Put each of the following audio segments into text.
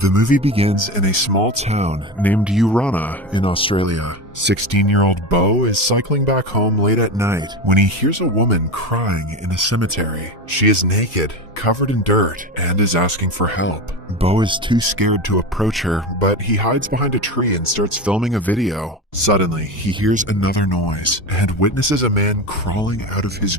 The movie begins in a small town named Urana in Australia. 16-year-old Beau is cycling back home late at night when he hears a woman crying in a cemetery. She is naked, covered in dirt, and is asking for help. Beau is too scared to approach her, but he hides behind a tree and starts filming a video. Suddenly, he hears another noise and witnesses a man crawling out of his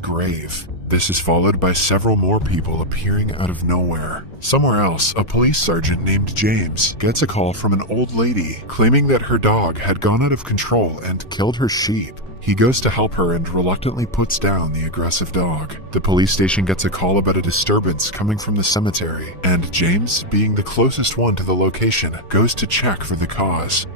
grave. This is followed by several more people appearing out of nowhere. Somewhere else, a police sergeant named James gets a call from an old lady claiming that her dog had gone out of control and killed her sheep. He goes to help her and reluctantly puts down the aggressive dog. The police station gets a call about a disturbance coming from the cemetery, and James, being the closest one to the location, goes to check for the cause.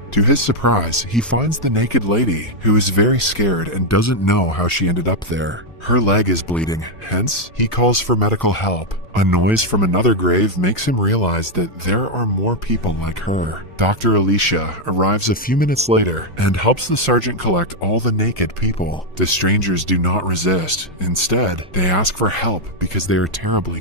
To his surprise, he finds the naked lady, who is very scared and doesn't know how she ended up there. Her leg is bleeding, hence he calls for medical help. A noise from another grave makes him realize that there are more people like her. Dr. Alicia arrives a few minutes later and helps the sergeant collect all the naked people. The strangers do not resist. Instead, they ask for help because they are terribly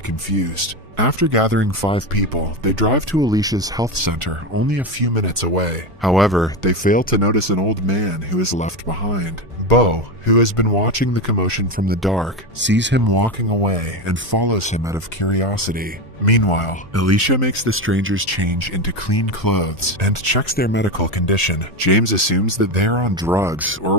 confused. After gathering 5 people, they drive to Alicia's health center only a few minutes away. However, they fail to notice an old man who is left behind. Beau, who has been watching the commotion from the dark, sees him walking away and follows him out of curiosity. Meanwhile, Alicia makes the strangers change into clean clothes and checks their medical condition. James assumes that they're on drugs or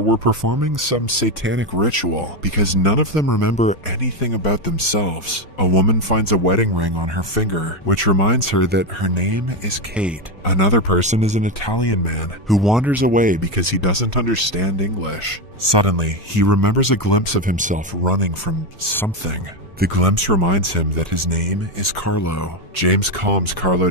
were performing some satanic ritual because none of them remember anything about themselves. A woman finds a wedding ring on her finger, which reminds her that her name is Kate. Another person is an Italian man who wanders away because he doesn't understand English. Suddenly, he remembers a glimpse of himself running from something. The glimpse reminds him that his name is Carlo. James calms Carlo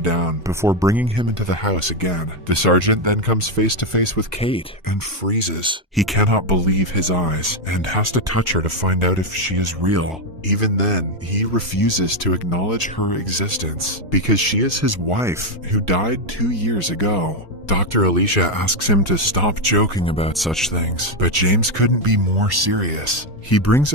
down before bringing him into the house again. The sergeant then comes face to face with Kate and freezes. He cannot believe his eyes and has to touch her to find out if she is real. Even then, he refuses to acknowledge her existence because she is his wife who died 2 years ago. Dr. Alicia asks him to stop joking about such things, but James couldn't be more serious. He brings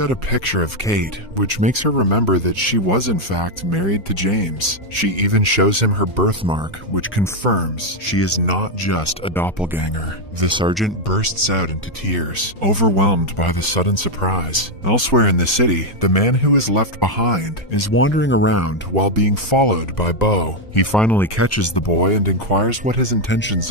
out a picture of Kate, which makes her remember that she was in fact married to James. She even shows him her birthmark, which confirms she is not just a doppelganger. The sergeant bursts out into tears, overwhelmed by the sudden surprise. Elsewhere in the city, the man who is left behind is wandering around while being followed by Beau. He finally catches the boy and inquires what his intentions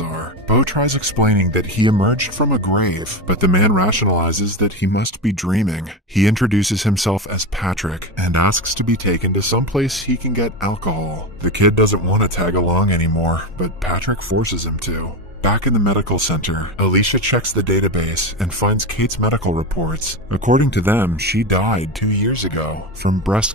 are. Beau tries explaining that he emerged from a grave, but the man rationalizes that he must be dreaming. He introduces himself as Patrick and asks to be taken to someplace he can get alcohol. The kid doesn't want to tag along anymore, but Patrick forces him to. Back in the medical center, Alicia checks the database and finds Kate's medical reports. According to them, she died 2 years ago from breast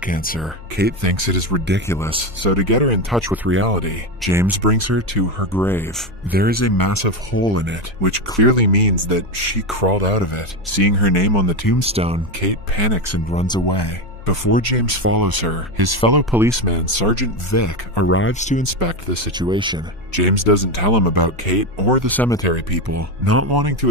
cancer. Kate thinks it is ridiculous, so to get her in touch with reality, James brings her to her grave. There is a massive hole in it, which clearly means that she crawled out of it. Seeing her name on the tombstone, Kate panics and runs away. Before James follows her, his fellow policeman, Sergeant Vic, arrives to inspect the situation. James doesn't tell him about Kate or the cemetery people, not wanting to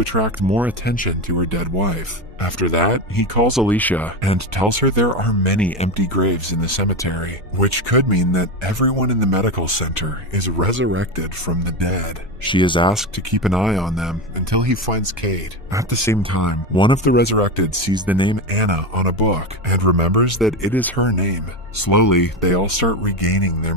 attract more attention to her dead wife. After that, he calls Alicia and tells her there are many empty graves in the cemetery, which could mean that everyone in the medical center is resurrected from the dead. She is asked to keep an eye on them until he finds Kate. At the same time, one of the resurrected sees the name Anna on a book and remembers that it is her name. Slowly, they all start regaining their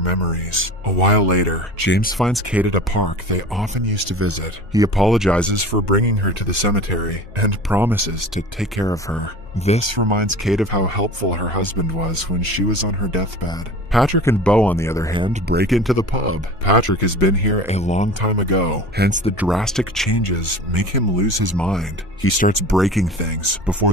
memories. A while later, James finds Kate at a park they often used to visit. He apologizes for bringing her to the cemetery and promises to take care of her. This reminds Kate of how helpful her husband was when she was on her deathbed. Patrick and Beau, on the other hand, break into the pub. Patrick has been here a long time ago, hence the drastic changes make him lose his mind. He starts breaking things before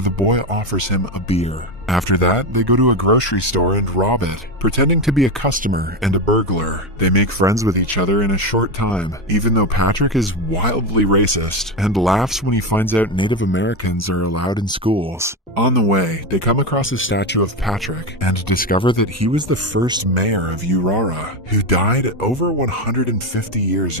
the boy offers him a beer. After that, they go to a grocery store and rob it, pretending to be a customer and a burglar. They make friends with each other in a short time, even though Patrick is wildly racist and laughs when he finds out Native Americans are allowed in schools. On the way, they come across a statue of Patrick and discover that he was the first mayor of Urara, who died over 150 years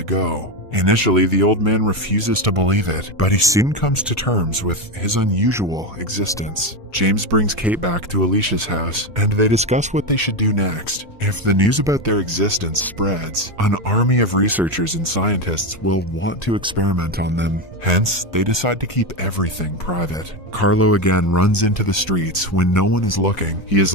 ago. Initially, the old man refuses to believe it, but he soon comes to terms with his unusual existence. James brings Kate back to Alicia's house, and they discuss what they should do next. If the news about their existence spreads, an army of researchers and scientists will want to experiment on them. Hence, they decide to keep everything private. Carlo again runs into the streets when no one is looking. He is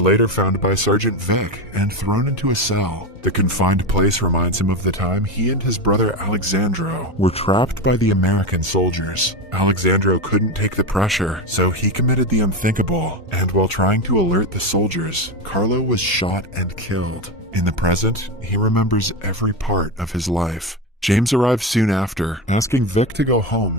later found by Sergeant Vic and thrown into a cell. The confined place reminds him of the time he and his brother Alexandro were trapped by the American soldiers. Alexandro couldn't take the pressure, so he committed the unthinkable, and while trying to alert the soldiers, Carlo was shot and killed. In the present, he remembers every part of his life. James arrives soon after, asking Vic to go home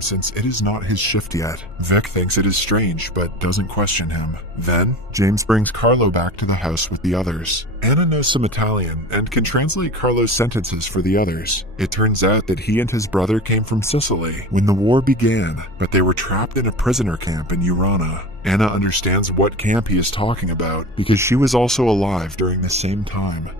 since it is not his shift yet. Vic thinks it is strange, but doesn't question him. Then, James brings Carlo back to the house with the others. Anna knows some Italian and can translate Carlo's sentences for the others. It turns out that he and his brother came from Sicily when the war began, but they were trapped in a prisoner camp in Urana. Anna understands what camp he is talking about because she was also alive during the same time.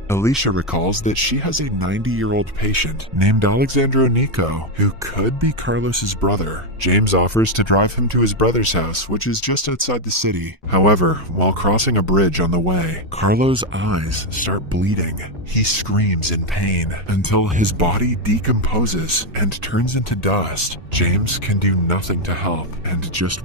Alicia recalls that she has a 90-year-old patient named Alexandro Nico, who could be Carlos's brother. James offers to drive him to his brother's house, which is just outside the city. However, while crossing a bridge on the way, Carlo's eyes start bleeding. He screams in pain until his body decomposes and turns into dust. James can do nothing to help and just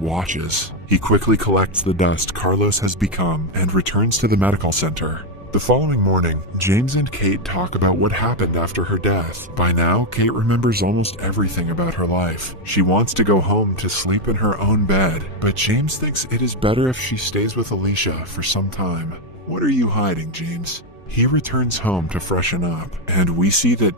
watches. He quickly collects the dust Carlos has become and returns to the medical center. The following morning, James and Kate talk about what happened after her death. By now, Kate remembers almost everything about her life. She wants to go home to sleep in her own bed, but James thinks it is better if she stays with Alicia for some time. "What are you hiding, James?" He returns home to freshen up, and we see that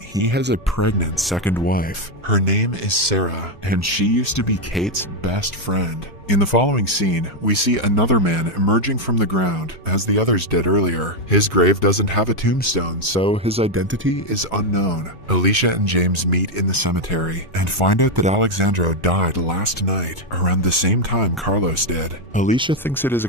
he has a pregnant second wife. Her name is Sarah, and she used to be Kate's best friend. In the following scene, we see another man emerging from the ground, as the others did earlier. His grave doesn't have a tombstone, so his identity is unknown. Alicia and James meet in the cemetery and find out that Alexandro died last night, around the same time Carlos did. Alicia thinks it is a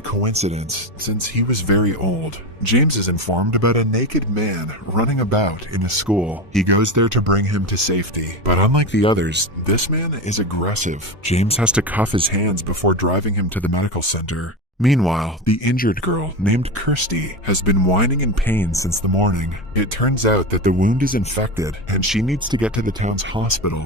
coincidence, since he was very old. James is informed about a naked man running about in a school. He goes there to bring him to safety, but unlike the others, this man is aggressive. James has to cuff his hands before driving him to the medical center. Meanwhile, the injured girl, named Kirsty, has been whining in pain since the morning. It turns out that the wound is infected, and she needs to get to the town's hospital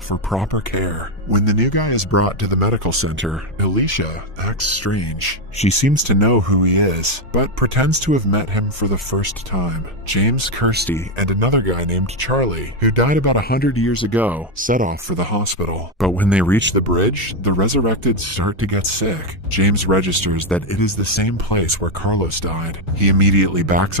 for proper care. When the new guy is brought to the medical center, Alicia acts strange. She seems to know who he is, but pretends to have met him for the first time. James, Kirsty, and another guy named Charlie, who died about 100 years ago, set off for the hospital. But when they reach the bridge, the resurrected start to get sick. James registers that it is the same place where Carlos died. He immediately backs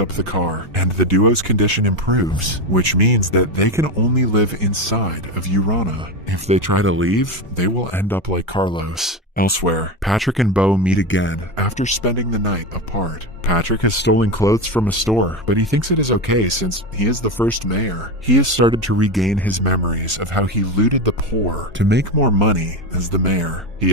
up the car, and the duo's condition improves, which means that they can only live inside of Urana. If they try to leave, they will end up like Carlos. Elsewhere, Patrick and Beau meet again after spending the night apart. Patrick has stolen clothes from a store, but he thinks it is okay since he is the first mayor. He has started to regain his memories of how he looted the poor to make more money as the mayor. He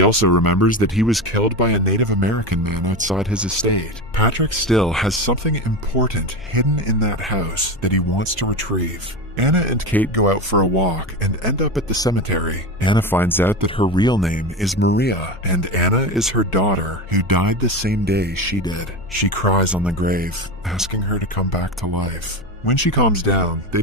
also remembers that he was killed by a Native American man outside his estate. Patrick still has something important hidden in that house that he wants to retrieve. Anna and Kate go out for a walk and end up at the cemetery. Anna finds out that her real name is Maria, and Anna is her daughter, who died the same day she did. She cries on the grave, asking her to come back to life. When she calms down, they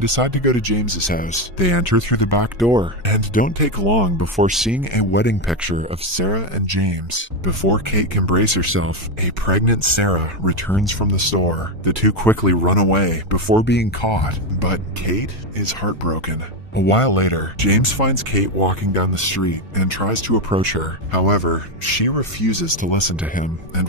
decide to go to James's house. They enter through the back door and don't take long before seeing a wedding picture of Sarah and James. Before Kate can brace herself, a pregnant Sarah returns from the store. The two quickly run away before being caught, but Kate is heartbroken. A while later, James finds Kate walking down the street and tries to approach her. However, she refuses to listen to him and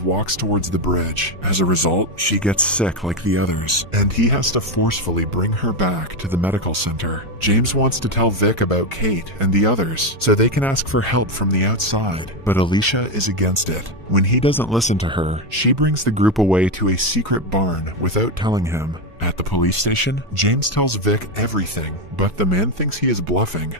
walks towards the bridge. As a result, she gets sick like the others, and he has to forcefully bring her back to the medical center. James wants to tell Vic about Kate and the others so they can ask for help from the outside, but Alicia is against it. When he doesn't listen to her, she brings the group away to a secret barn without telling him. At the police station, James tells Vic everything, but the man thinks he is bluffing.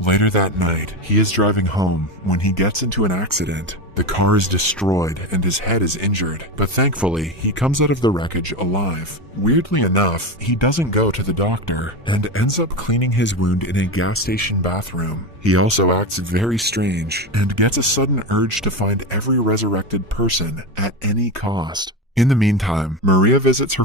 Later that night, he is driving home when he gets into an accident. The car is destroyed and his head is injured, but thankfully, he comes out of the wreckage alive. Weirdly enough, he doesn't go to the doctor and ends up cleaning his wound in a gas station bathroom. He also acts very strange and gets a sudden urge to find every resurrected person at any cost. In the meantime, Maria visits her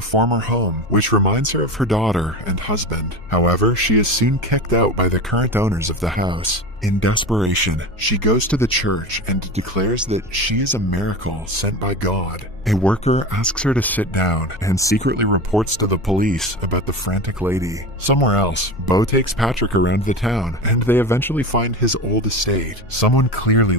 former home, which reminds her of her daughter and husband. However, she is soon kicked out by the current owners of the house. In desperation, she goes to the church and declares that she is a miracle sent by God. A worker asks her to sit down and secretly reports to the police about the frantic lady. Somewhere else, Bo takes Patrick around the town and they eventually find his old estate. Someone clearly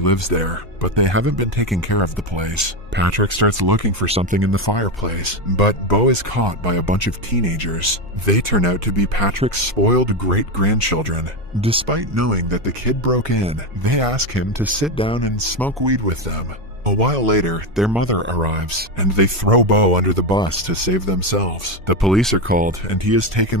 lives there, but they haven't been taking care of the place. Patrick starts looking for something in the fireplace, but Bo is caught by a bunch of teenagers. They turn out to be Patrick's spoiled great-grandchildren. Despite knowing that the kid broke in, they ask him to sit down and smoke weed with them. A while later, their mother arrives, and they throw Bo under the bus to save themselves. The police are called, and he is taken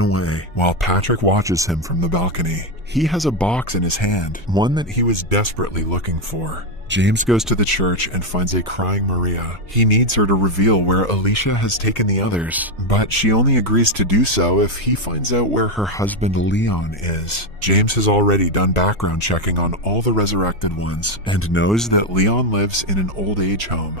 away, while Patrick watches him from the balcony. He has a box in his hand, one that he was desperately looking for. James goes to the church and finds a crying Maria. He needs her to reveal where Alicia has taken the others, but she only agrees to do so if he finds out where her husband Leon is. James has already done background checking on all the resurrected ones and knows that Leon lives in an old age home.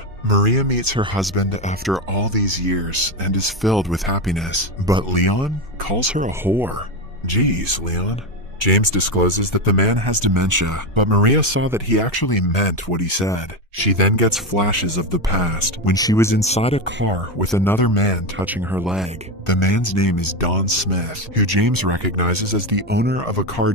Maria meets her husband after all these years and is filled with happiness, but Leon calls her a whore. Jeez, Leon. James discloses that the man has dementia, but Maria saw that he actually meant what he said. She then gets flashes of the past when she was inside a car with another man touching her leg. The man's name is Don Smith, who James recognizes as the owner of a car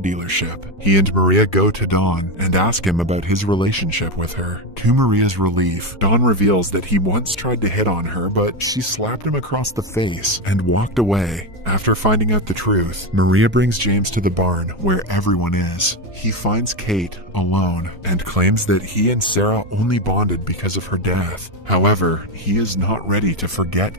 dealership. He and Maria go to Don and ask him about his relationship with her. To Maria's relief, Don reveals that he once tried to hit on her, but she slapped him across the face and walked away. After finding out the truth, Maria brings James to the barn where everyone is. He finds Kate alone and claims that he and Sarah only bonded because of her death. However, he is not ready to forget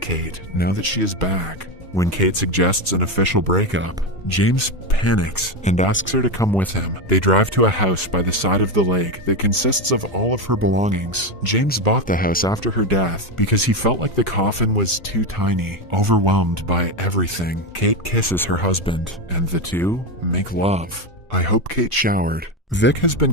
Kate now that she is back. When Kate suggests an official breakup, James panics and asks her to come with him. They drive to a house by the side of the lake that consists of all of her belongings. James bought the house after her death because he felt like the coffin was too tiny. Overwhelmed by everything, Kate kisses her husband, and the two make love. I hope Kate showered. Vic has been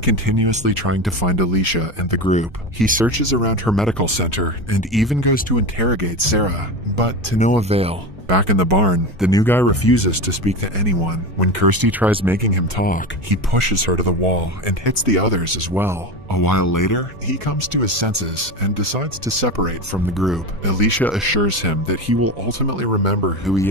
continuously trying to find Alicia and the group. He searches around her medical center and even goes to interrogate Sarah, but to no avail. Back in the barn, the new guy refuses to speak to anyone. When Kirsty tries making him talk, he pushes her to the wall and hits the others as well. A while later, he comes to his senses and decides to separate from the group. Alicia assures him that he will ultimately remember who he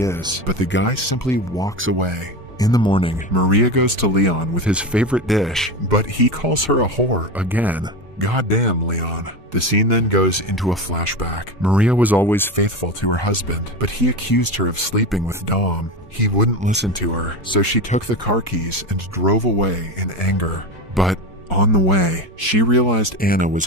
is, but the guy simply walks away. In the morning, Maria goes to Leon with his favorite dish, but he calls her a whore again. Goddamn, Leon. The scene then goes into a flashback. Maria was always faithful to her husband, but he accused her of sleeping with Dom. He wouldn't listen to her, so she took the car keys and drove away in anger. But on the way, she realized Anna was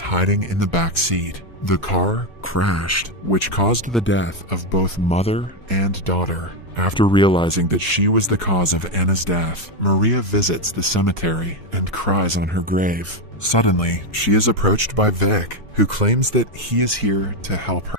hiding in the back seat. The car crashed, which caused the death of both mother and daughter. After realizing that she was the cause of Anna's death, Maria visits the cemetery and cries on her grave. Suddenly, she is approached by Vic, who claims that he is here to help her.